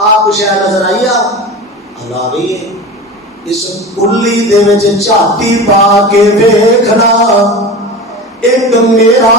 آپ کو شاید نظر آئی اللہ آگئی ہے اس کلی دے وچ چاتی پا کے دیکھنا ایک میرا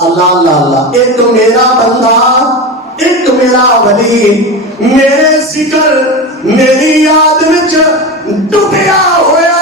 اللہ ایک میرا بندہ ایک میرا ولی میرے ذکر میری یاد وچ ڈوبیا ہویا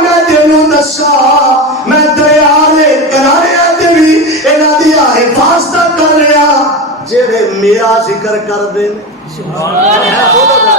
میں تینوں دسا میں دریا دے کنارے تے وی انہاں دی حفاظت کر رہا جڑے میرا ذکر کر دے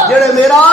جڑے میرا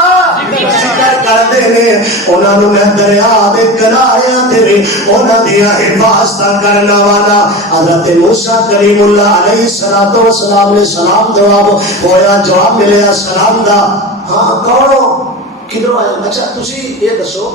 ذکر کر دے نے انہاں نوں میں دریا دے کنارے تے وی انہاں دی حفاظت کرنا والا حضرت موسیٰ کلیم اللہ علیہ السلام نے سلام جواب ہویا جواب ملیا سلام دا ہاں کون کدھروں آئے اچھا تسی یہ دسو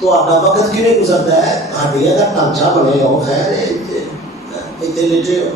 تو آنا وقت کی نہیں گزرتا ہے ہڈیاں کا ٹانچا بنے ہو خیر اتنے لیٹے ہو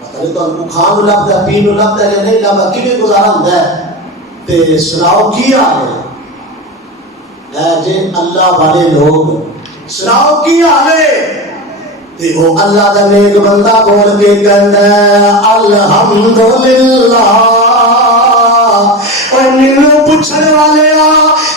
پتہ نہیں تو انکو کھان لگتا ہے پین لگتا ہے کہ نہیں لگتا کی بھی گزارا ہوتا ہے تے سناؤ کی آئے اے جے اللہ والے لوگ سناؤ کی آئے تے وہ اللہ دا نیک بندہ بول کے کہتا ہے الحمدللہ اور مینوں پوچھنے والے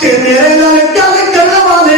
کہ میرے نال گل کرنے والے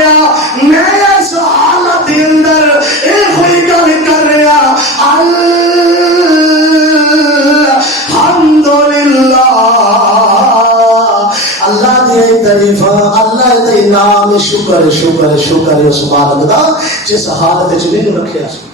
میں اس حالت اندر اے ہوئی گل کر رہا الحمدللہ اللہ دی تعریف اللہ دے نام شکر ہے اس مالک دا جس حالت وچ مینوں رکھیا سی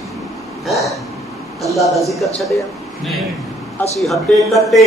ہے اللہ دا ذکر چھڈیا اسی ہٹے کٹے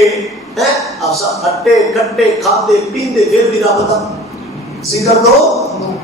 ہیں اسا ہٹے کٹے کھاتے پیندے پھر بھی رب دا ذکر دو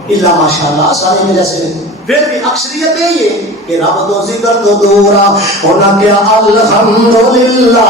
الا ماشاءاللہ سارے میں جیسے پھر بھی اکثریت یہی ہے کہ رب تو ذکر تو دورا ہونا کیا الحمدللہ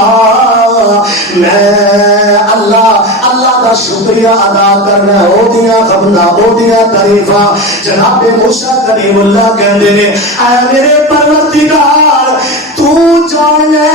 میں اللہ کا شکریہ ادا کرنا ہو دیا خبرنا ہو دیا تعریفاں جناب موسیٰ کلیم اللہ کہتے ہیں اے میرے پروردگار تو جانے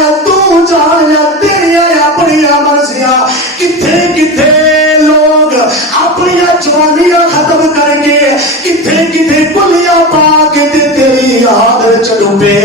تیری اپنی مرضیاں کتھے کتھے لوگ اپنی جوانیاں ختم کر کے کتھے کتھے کلیاں پا کے تیری یاد چڈوبے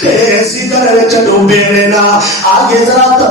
تیرے ذکر چڈوبے نا آگے ذرا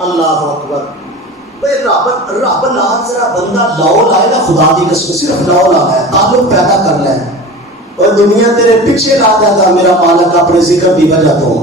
اللہ اکبر رب نال ذرا بندہ لاؤ لائے نا خدا دی قسم صرف لاؤ لا ہے تعلق پیدا کر لے اور دنیا تیرے پیچھے لا جائے گا میرا مالک اپنے ذکر دی وجہ تو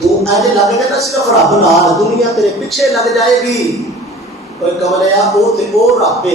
ایسے لگ گئے نا صرف رب نال دنیا تیرے پیچھے لگ جائے گی کوئی کملیا وہ رب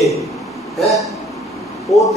ہے وہ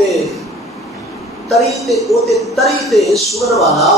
تری تے سنن والا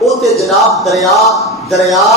وہ جناب دریا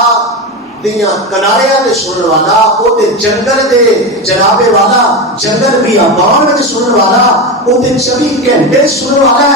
دیاں کناریاں تے سنن والا وہ جنگل دے جنابے والا جنگل بھی آبان وچ سنن والا وہ 24 گھنٹے سنن والا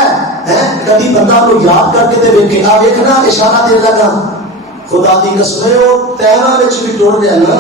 ہے کبھی بندہ کو یاد کر کے تے ویکھے آ ویکھنا اشارہ دے لگا خدا دی قسم او تہما وچ بھی ٹر گیا نا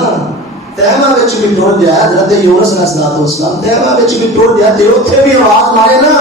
تہما وچ بھی ٹر گیا حضرت یونس علیہ السلام تہما وچ بھی ٹر گیا تے اوتھے بھی آواز مارے نا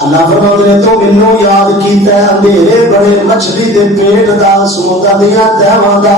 اللہ فرماتے ہیں تو منوں یاد کیتا ہے اندھیرے بڑے مچھلی دے پیٹ دا سمندر دیاں تہواں دا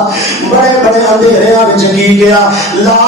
بڑے بڑے اندھیریاں وچ کی گیا لا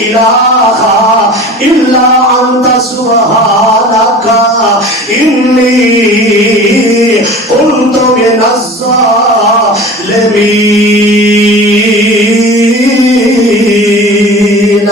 الہ الا انت سبحانک انی کنت من الظالمین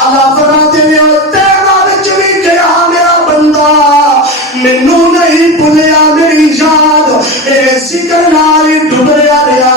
اللہ فرماتے ہیں تیرا وچ بھی گیا میرا بندہ مینوں نہیں بھولیا میری یاد اے ذکر نال ڈبریا رہیا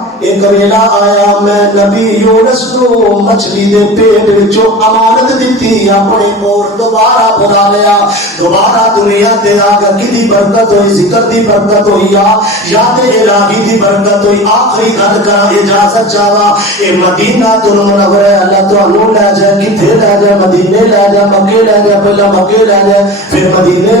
ایک ویلا آیا میں نبی یونس کو مچھلی دے پیٹ وچوں امانت دتی اپنے کول دوبارہ بلا لیا دوبارہ دنیا تے آ کے کدی برکت ہوئی ذکر دی برکت ہوئی یاد الہی دی برکت ہوئی آخری گل کرا اجازت چاہا اے مدینہ المنورہ اللہ تانوں لے جائے کتے لے جائے مدینے لے جائے مکے لے جائے پہلا مکے لے جائے پھر مدینے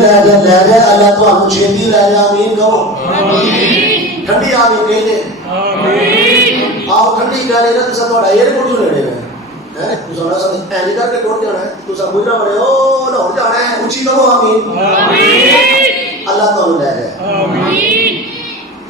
لے جائے اللہ تانوں چھیتی لے جائے آمین کہو آمین ٹھنڈی آمین کہہ دے آمین آؤ ٹھنڈی گل ہے تساں تہاڈا ایئرپورٹ جو نیڑے ہے تساں ایسے کر کے ٹر جانا ہے تساں گجرا بڑے او لاہور جانا ہے اونچی کہو آمین آمین اللہ تانوں لے جائے آمین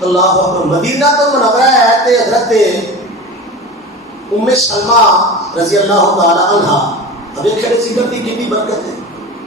اللہ اکبر مدینہ المنورہ ہے تے حضرت ام سلمہ رضی اللہ تعالی عنہا اب ایک کھڑے ذکر دی کتنی برکت ہے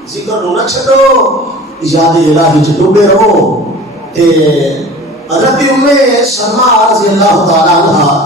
ذکر نو نہ چھڈو یاد الہی چ ڈوبے رہو تے حضرت ام سلمہ رضی اللہ تعالی عنہا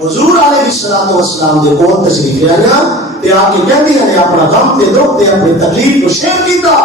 حضور علیہ الصلوۃ والسلام دے کول تشریف لے آیا تے آ کے کہندی نے اپنا غم تے دکھ تے اپنی تکلیف کو شیئر کیتا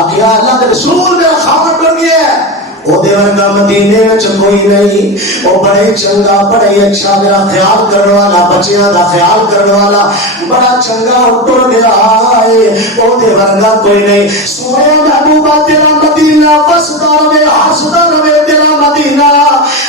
آکھیا اللہ دے رسول میرا خامد بن گیا ہے او دے ورگا مدینے وچ کوئی نہیں او بڑے چنگا بڑے اچھا میرا خیال کرنے والا بچیاں دا خیال کرنے والا بڑا چنگا ٹر گیا ہے او دے ورگا کوئی نہیں سونے محبوبہ تیرا مدینہ وسدا رہے ہسدا رہے تیرا مدینہ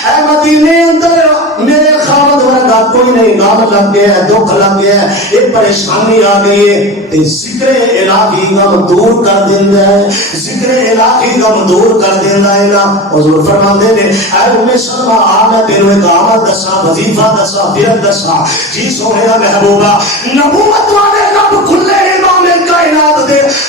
اے مدینے اندر میرے خامد ورگا کوئی نہیں غم لگ گیا ہے دکھ لگ گیا ہے ایک پریشانی آ گئی ہے تے ذکر الہی غم دور کر دیندا ہے ذکر الہی غم دور کر دیندا ہے حضور فرماتے ہیں اے ام سلمہ میں تینوں ایک آمد دسا وظیفہ دسا فرد دسا جی سونے محبوبہ نبوت والے لب کھلے امام کائنات دے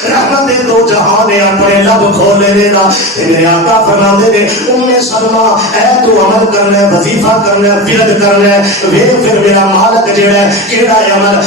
رحمت دو جہان اپنے لب کھولے لینا میرے آقا فرماتے ہیں ام سلمہ اے تو عمل کرنا ہے وظیفہ کرنا ہے فرد کرنا ہے پھر میرا مالک جڑا ہے کیڑا عمل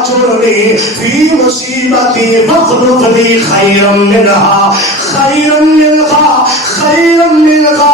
آجرنی فی مصیبتی وخلف لی خیرا منہا خیرا منہا خیرا منہا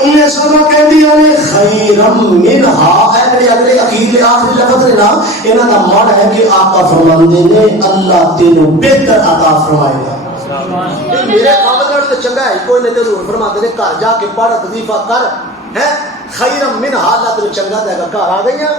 انہیں سبا کہہ دیا نے خیرا منہا اے میرے اگلے عقیدے آخری لفظ لینا انہاں دا معنی ہے کہ آقا فرماندے نے اللہ تینوں بہتر عطا فرمائے گا میرے خامد تو چنگا ہے کوئی نہیں ضرور فرماتے نے گھر جا کے پڑھ وظیفہ کر ہے خیرم من حالت چنگا تے گھر آ گئیاں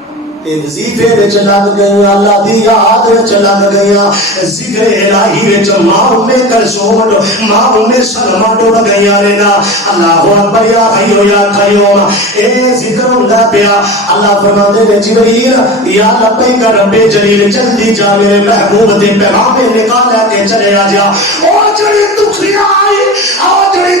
تے وظیفے وچ لگ گئیاں اللہ دی یاد وچ لگ گئیاں ذکر الہی وچ ماں نے کلثوم ماں نے سلمہ ڈوب گئیاں نے نا اللہ اکبر یا حی یا قیوم اے ذکر ہوندا پیا اللہ فرماندے نے جبریل یا لبیک رب جلیل جلدی جا میرے محبوب دے پیغام نکال کے چلے آ جا او جڑی دکھیائی او جڑی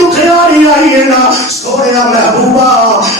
دکھیائی آئی ہے نا سونیا محبوبہ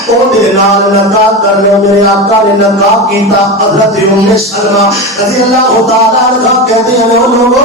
او دے نال نکاح کر لو میرے آقا نے نکاح کیتا حضرت ام سلمہ رضی اللہ تعالی عنہا کہتے ہیں او لوگو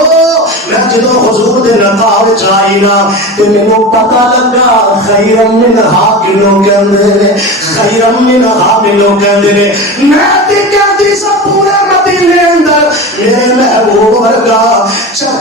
میں جدوں حضور دے نکاح وچ آئی نا تے مینوں پتہ لگا خیر منھا کلو کہندے نے خیر منھا ملو کہندے نے میں تے کہندی سا پورے مدینے اندر میرے محبوب ورگا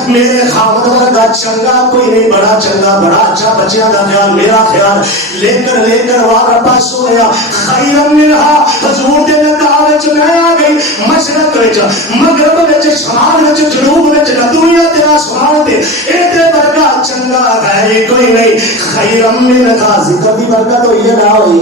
میرے خامد ورگا چنگا کوئی نہیں بڑا چنگا بڑا اچھا بچیاں دا خیال میرا خیال لیکن وہاں ربا سویا خیر منھا حضور دے نکاح وچ میں آ گئی مشرق وچ مغرب وچ شمال وچ جنوب وچ دنیا تے آسمان تے اے تے ورگا چنگا ہے کوئی نہیں خیر منھا ذکر دی برکت ہوئی ہے نہ ہوئی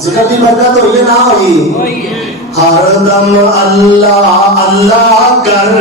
ذکر دی برکت ہوئی ہے نہ ہوئی ہر دم اللہ اللہ کر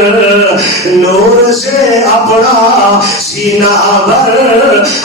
نور سے اپنا سینہ بھر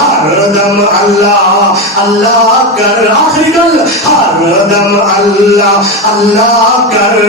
ہر دم اللہ اللہ کر آخری گل ہر دم اللہ اللہ کر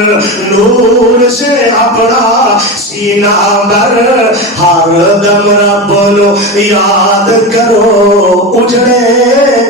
نور سے اپنا سینہ بھر ہر دم رب نو یاد کرو اجڑے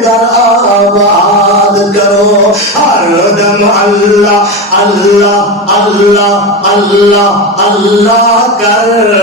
کر آباد کرو ہر دم اللہ اللہ اللہ اللہ اللہ کر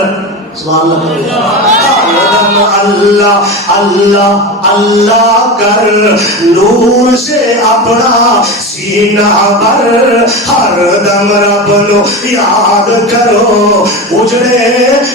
سبحان اللہ اللہ اللہ اللہ کر نور سے اپنا سینہ بھر ہر دم رب نو یاد کرو اجڑے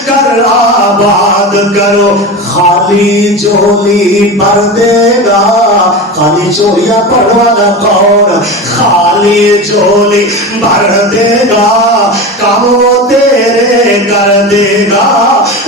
کر آباد کرو خالی جھولی بھر دے گا خالی چوریاں پڑھوانا کون خالی جھولی بھر دے گا کام تیرے کر دے گا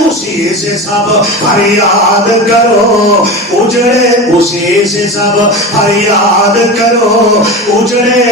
اسی سے سب فریاد کرو اجڑے اسی سے سب فریاد کرو اجڑے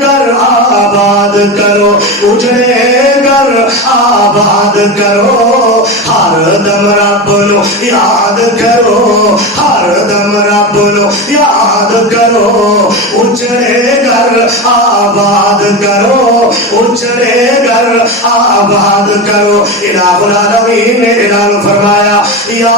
کر آباد کرو اجڑے کر آباد کرو ہر دم رب نو یاد کرو ہر دم رب نو یاد کرو اجڑے کر آباد کرو اجڑے کر آباد کرو الہ العالمین نے اعلان فرمایا یا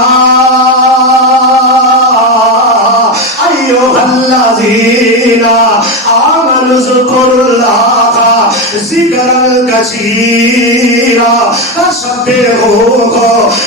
ایھا الذین آمنوا اذکروا اللہ ذکرا کثیرا وسبحوہ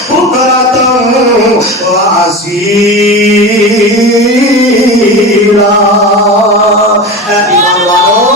بکرۃ واسیلا اے ایمان والو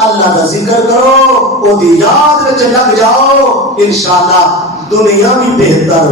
اللہ کا ذکر کرو او دی یاد وچ لگ جاؤ انشاءاللہ دنیا بھی بہتر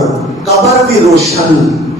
قبر بھی روشن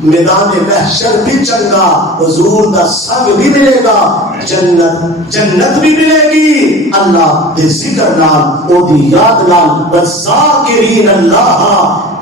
میدان محشر بھی چنگا حضور دا سنگ بھی ملے گا جنت بھی ملے گی اللہ دے ذکر نال او دی یاد نال والذاکرین اللہ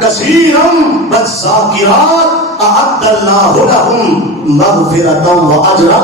کثیرا والذاکرات اعد اللہ لهم مغفرۃ واجرا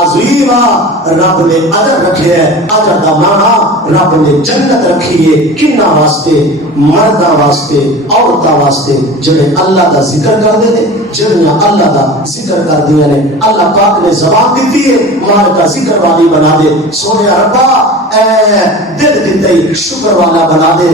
عظیما رب نے اجر رکھے ہے اجر دا معنی رب نے جنت رکھی ہے کنا واسطے مرداں واسطے عورتاں واسطے جڑے اللہ دا ذکر کردے نے جڑیاں اللہ دا ذکر کردیاں نے اللہ پاک نے زبان دیتی ہے مال کا ذکر والی بنا دے سونے ربا اے دل دیتے شکر والا بنا دے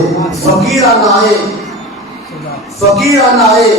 فقیران آئے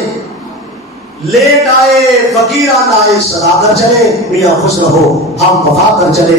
لیٹ آئے فقیران آئے صدا کر چلے میاں خوش رہو ہم وفا کر چلے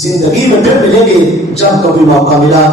زندگی میں پھر ملیں گے جب کبھی موقع ملا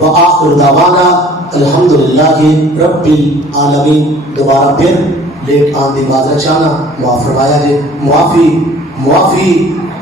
وآخر دعوانا الحمدللہ رب العالمین دوبارہ پھر لیٹ آن دی معذرت چاہنا معاف فرمایا جے معافی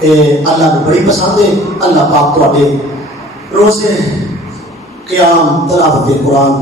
اللہ نے بڑی پسند ہے اللہ پاک تو اٹھے روزے قیام تلاوت قرآن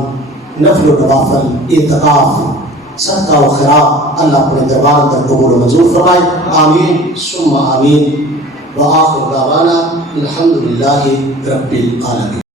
نفل و نوافل اعتکاف صدقہ و خیرات اللہ اپنے دربار اندر قبول و منظور فرمائے آمین ثم آمین وآخر دعوانا الحمدللہ رب العالمین.